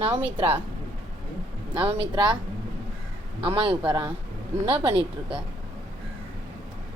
நவமித்ரா நவமித்ரா அம்மா இங்கே பாரு. என்ன பண்ணிகிட்ருக்க?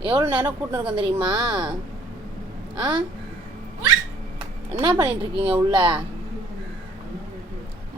எவ்வளோ நேரம் கூட்டின்னு இருக்கேன் தெரியுமா? ஆ என்ன பண்ணிகிட்ருக்கீங்க உள்ள?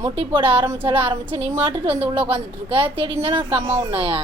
முட்டி போட ஆரம்பித்து நீ மாட்டுட்டு வந்து உள்ளே உட்காந்துட்ருக்க. தேடினாலும் இருக்க அம்மா உன்னையா?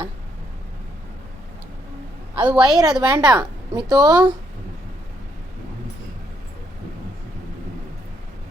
அது ஒயர், அது வேண்டாம் மித்தோ.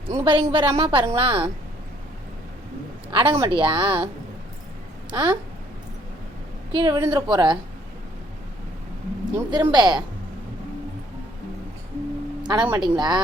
இங்கே பாரு அம்மா பாருங்களா. அடங்க மாட்டியா? ஆ கீழே விழுந்துட போகிற. நீங்கள் திரும்ப அடங்க மாட்டிங்களா?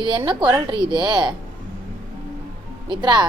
இது என்ன குரல் இது? மித்ரா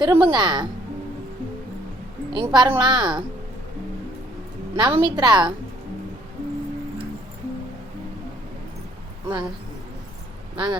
திரும்புங்க. இங்கே பாருங்களா நவமித்ரா. வாங்க வாங்க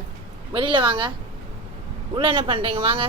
வெளியில் வாங்க. உள்ளே என்ன பண்ணுறீங்க? வாங்க.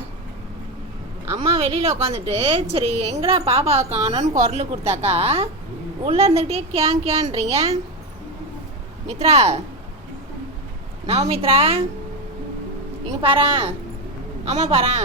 அம்மா வெளியில் உட்காந்துட்டு சரி எங்கடா பாப்பாவை காணோன்னு குரல் கொடுத்தாக்கா உள்ளே இருந்துக்கிட்டே கேன்றீங்க. மித்ரா நவமித்ரா இங்கே பாரு. அம்மா பாரு.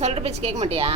சொல்கிற பேச்சு கேட்க மாட்டியா?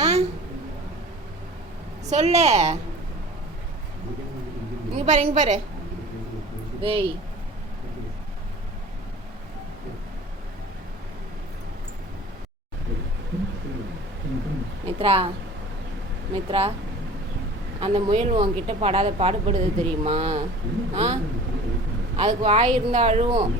ஆ சொல்லு. இங்கே பாரு டேய். மித்ரா அந்த முயல் உன்கிட்ட படாத பாடுபடுது தெரியுமா? ஆ அதுக்கு வாய் இருந்தால் அழுவும்.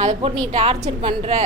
அதை போட்டு நீ டார்ச்சர் பண்ணுற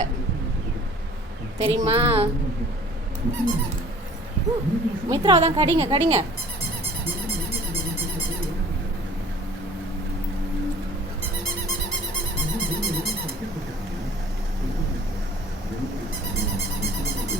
தெரியுமா? மித்ராவை தான் கடிங்க.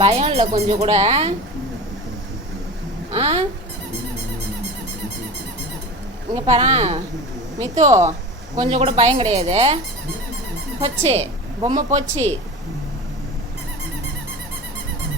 பயம் இல்லை கொஞ்சம் கூட? ஆ இங்கே பாரு மித்து, கொஞ்சம் கூட பயம் கிடையாது. போச்சு பொம்மை போச்சு.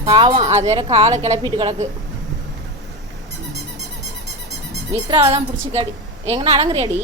பாவம் அது வேற காலை கிளப்பிட்டு கிடக்கு. மித்ராவை தான் பிடிச்சி கடி. எங்கன்னா அடங்குறியாடி?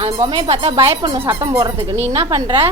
அந்த பொம்மையை பார்த்தா பயப்படணும் சத்தம் போடுறதுக்கு. நீ என்ன பண்ணுற?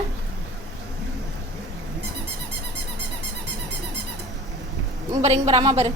இங்கே பாரு அம்மா பாரு.